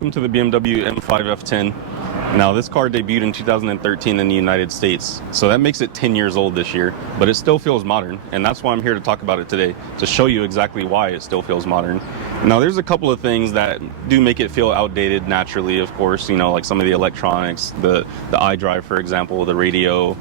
Welcome to the BMW M5 F10. Now this car debuted in 2013 in the United States, so that makes it 10 years old this year, but it still feels modern, and that's why I'm here to talk about it today, to show you exactly why it still feels modern. Now there's a couple of things that do make it feel outdated naturally, of course, you know, like some of the electronics, the iDrive, for example, the radio,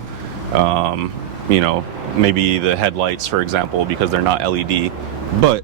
you know, maybe the headlights, for example, because they're not LED, but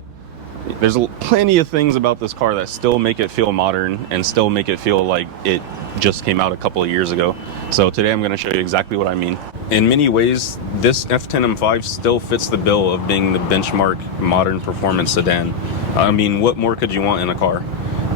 there's plenty of things about this car that still make it feel modern and still make it feel like it just came out a couple of years ago. So today I'm going to show you exactly what I mean. In many ways, this F10 M5 still fits the bill of being the benchmark modern performance sedan. I mean, what more could you want in a car?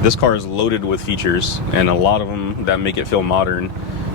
This car is loaded with features, and a lot of them that make it feel modern.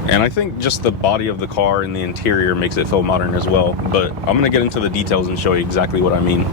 And I think just the body of the car and the interior makes it feel modern as well. But I'm going to get into the details and show you exactly what I mean.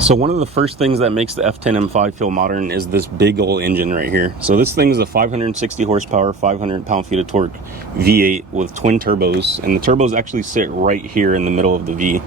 So one of the first things that makes the F10 M5 feel modern is this big old engine right here. So this thing is a 560 horsepower, 500 pound-feet of torque V8 with twin turbos, and the turbos actually sit right here in the middle of the V.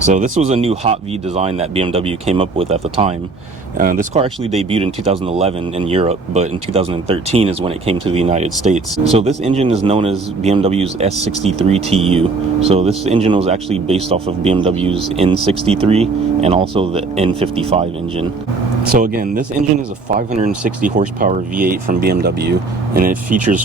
So this was a new hot V design that BMW came up with at the time. This car actually debuted in 2011 in Europe, but in 2013 is when it came to the United States. So this engine is known as BMW's S63 TU. So this engine was actually based off of BMW's N63 and also the N55 engine. So again, this engine is a 560 horsepower V8 from BMW, and it features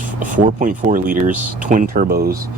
4.4 liters, twin turbos,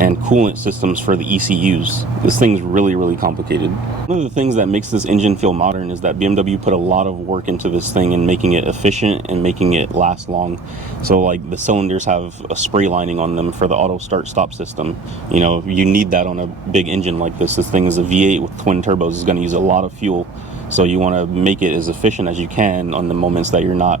and coolant systems for the ECUs. This thing's really complicated. One of the things that makes this engine feel modern is that BMW put a lot of work into this thing and making it efficient and making it last long. So like the cylinders have a spray lining on them for the auto start stop system. You know, you need that on a big engine like this. This thing is a V8 with twin turbos. It's going to use a lot of fuel. So you want to make it as efficient as you can on the moments that you're not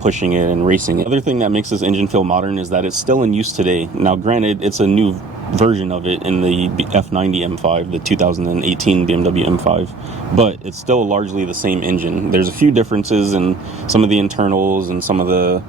pushing it and racing it. The other thing that makes this engine feel modern is that it's still in use today. Now granted, it's a new version of it in the F90 M5, the 2018 BMW M5, but it's still largely the same engine. There's a few differences in some of the internals and some of the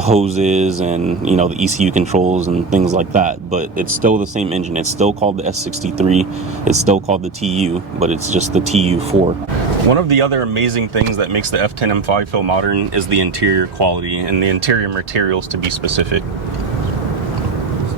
hoses and, you know, the ECU controls and things like that, but it's still the same engine. It's still called the S63, it's still called the TU, but it's just the TU4. One of the other amazing things that makes the F10 M5 feel modern is the interior quality and the interior materials, to be specific.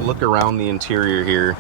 Look around the interior here.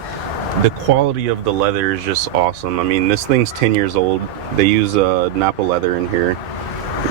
The quality of the leather is just awesome. I mean, this thing's 10 years old. They use Napa leather in here,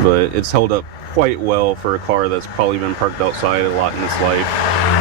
but it's held up quite well for a car that's probably been parked outside a lot in its life.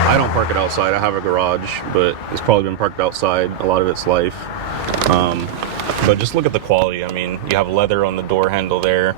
I don't park it outside, I have a garage, but it's probably been parked outside a lot of its life. But just look at the quality. I mean, you have leather on the door handle there,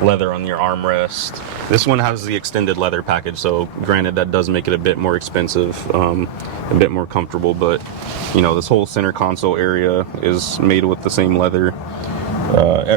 leather on your armrest. This one has the extended leather package, so granted that does make it a bit more expensive, a bit more comfortable, but you know, this whole center console area is made with the same leather.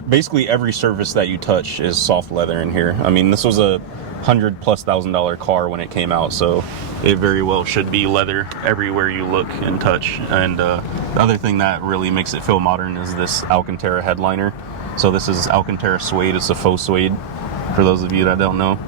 Basically every surface that you touch is soft leather in here. I mean, this was a $100,000+ car when it came out, so it very well should be leather everywhere you look and touch. And the other thing that really makes it feel modern is this Alcantara headliner. So this is Alcantara suede. It's a faux suede, for those of you that don't know.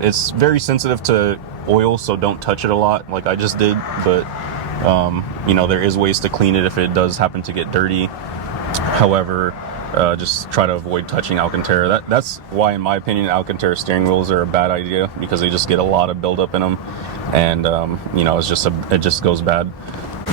It's very sensitive to oil, so don't touch it a lot like I just did, but you know, there is ways to clean it if it does happen to get dirty. However, just try to avoid touching Alcantara. That's why, in my opinion, Alcantara steering wheels are a bad idea, because they just get a lot of buildup in them, and you know, it just goes bad.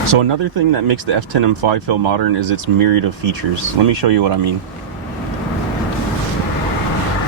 So another thing that makes the F10 M5 feel modern is its myriad of features. Let me show you what I mean.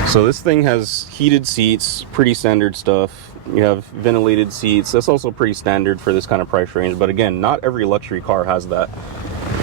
So this thing has heated seats, pretty standard stuff. You have ventilated seats. That's also pretty standard for this kind of price range, but again, not every luxury car has that.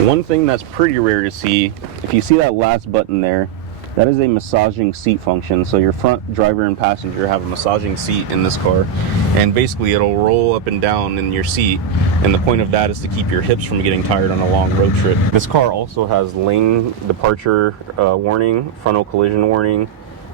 One thing that's pretty rare to see, if you see that last button there, that is a massaging seat function. So your front driver and passenger have a massaging seat in this car, and basically it'll roll up and down in your seat, and the point of that is to keep your hips from getting tired on a long road trip. This car also has lane departure warning, frontal collision warning,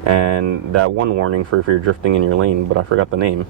and that one warning for if you're drifting in your lane, but I forgot the name.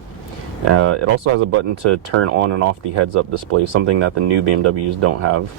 It also has a button to turn on and off the heads-up display, something that the new BMWs don't have.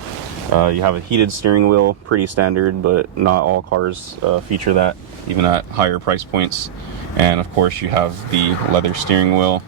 You have a heated steering wheel, pretty standard, but not all cars feature that, even at higher price points. And of course you have the leather steering wheel,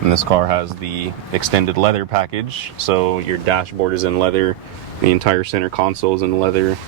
and this car has the extended leather package, so your dashboard is in leather, the entire center console is in leather,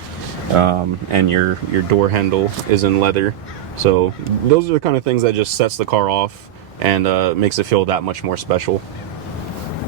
and your door handle is in leather. So those are the kind of things that just sets the car off and makes it feel that much more special.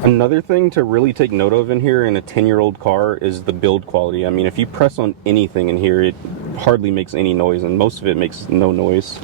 Another thing to really take note of in here in a 10-year-old car is the build quality. I mean, if you press on anything in here, it hardly makes any noise, and most of it makes no noise.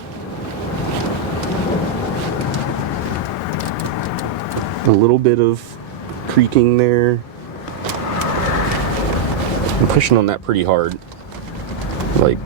A little bit of creaking there. I'm pushing on that pretty hard. Like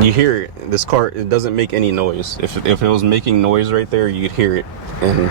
you hear it. This car, it doesn't make any noise. If it was making noise right there, you'd hear it. And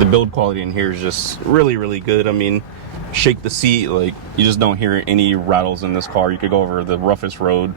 the build quality in here is just really, really good. I mean, shake the seat, like, you just don't hear any rattles in this car. You could go over the roughest road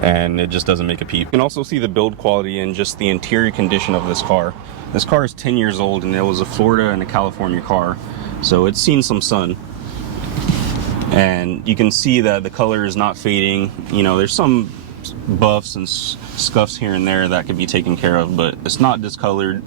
and it just doesn't make a peep. You can also see the build quality and just the interior condition of this car. This car is 10 years old, and it was a Florida and a California car, so it's seen some sun. And you can see that the color is not fading. You know, there's some buffs and scuffs here and there that could be taken care of, but it's not discolored.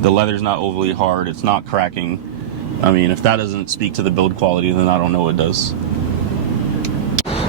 The leather's not overly hard. It's not cracking. I mean, if that doesn't speak to the build quality, then I don't know what does.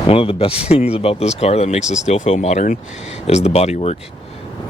One of the best things about this car that makes it still feel modern is the bodywork.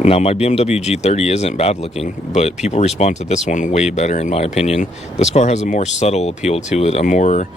Now, my BMW G30 isn't bad looking, but people respond to this one way better, in my opinion. This car has a more subtle appeal to it, a more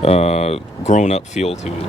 grown-up feel to it.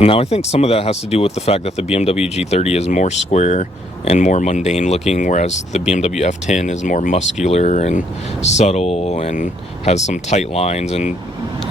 Now, I think some of that has to do with the fact that the BMW G30 is more square and more mundane looking, whereas the BMW F10 is more muscular and subtle and has some tight lines and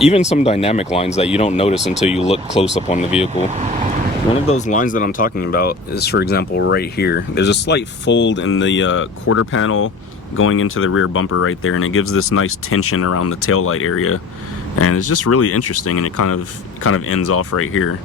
even some dynamic lines that you don't notice until you look close up on the vehicle. One of those lines that I'm talking about is, for example, right here. There's a slight fold in the quarter panel going into the rear bumper right there, and it gives this nice tension around the taillight area. And it's just really interesting, and it kind of ends off right here.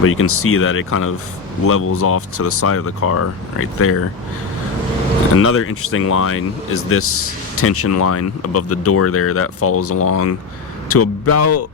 But you can see that it kind of levels off to the side of the car right there. Another interesting line is this tension line above the door there that follows along to about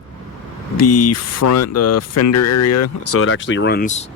the front fender area. So it actually runs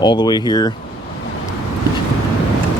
all the way here.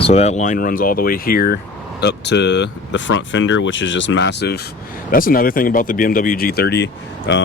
So that line runs all the way here up to the front fender, which is just massive. That's another thing about the BMW G30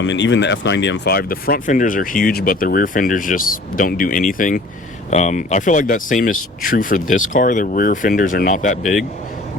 and even the F90 M5. The front fenders are huge, but the rear fenders just don't do anything. I feel like that same is true for this car. The rear fenders are not that big,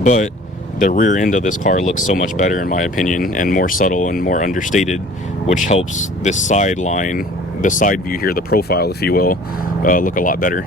but the rear end of this car looks so much better, in my opinion, and more subtle and more understated, which helps this side line, the side view here, the profile, if you will, look a lot better.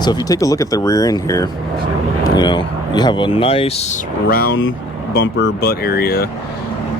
So if you take a look at the rear end here, you know, you have a nice round bumper butt area,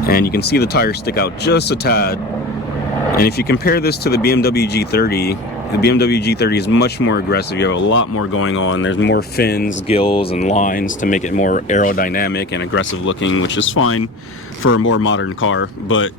and you can see the tires stick out just a tad. And if you compare this to the BMW G30, the BMW G30 is much more aggressive. You have a lot more going on. There's more fins, gills, and lines to make it more aerodynamic and aggressive looking, which is fine for a more modern car. But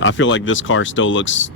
I feel like this car still looks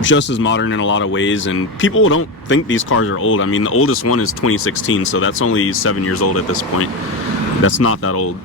just as modern in a lot of ways, and people don't think these cars are old. I mean, the oldest one is 2016, so that's only 7 years old at this point. That's not that old.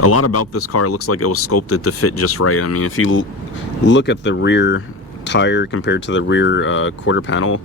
A lot about this car looks like it was sculpted to fit just right. I mean, if you look at the rear tire compared to the rear quarter panel,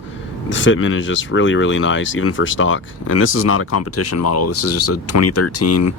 the fitment is just really, really nice, even for stock. And this is not a competition model. This is just a 2013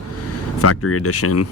factory edition,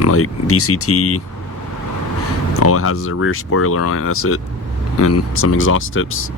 like DCT. All it has is a rear spoiler on it, that's it, and some exhaust tips.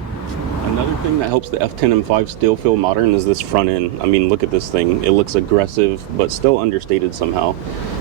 Another thing that helps the F10 M5 still feel modern is this front end. I mean, look at this thing. It looks aggressive, but still understated somehow.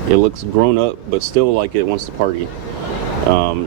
It looks grown up, but still like it wants to party.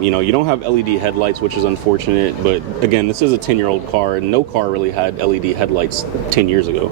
You know, you don't have LED headlights, which is unfortunate, but again, this is a 10-year-old car, and no car really had LED headlights 10 years ago.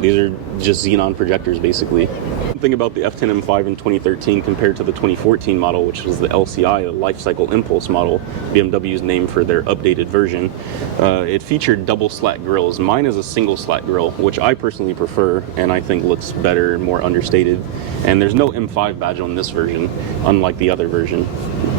These are just xenon projectors, basically. One thing about the F10 M5 in 2013 compared to the 2014 model, which was the LCI, the Life Cycle Impulse model, BMW's name for their updated version, it featured double slat grills. Mine is a single slat grill, which I personally prefer, and I think looks better and more understated. And there's no M5 badge on this version, unlike the other version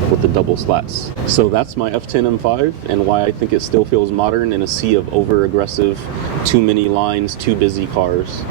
with the double slats. So that's my F10 M5 and why I think it still feels modern in a sea of over aggressive, too many lines, too busy cars.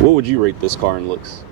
What would you rate this car in looks?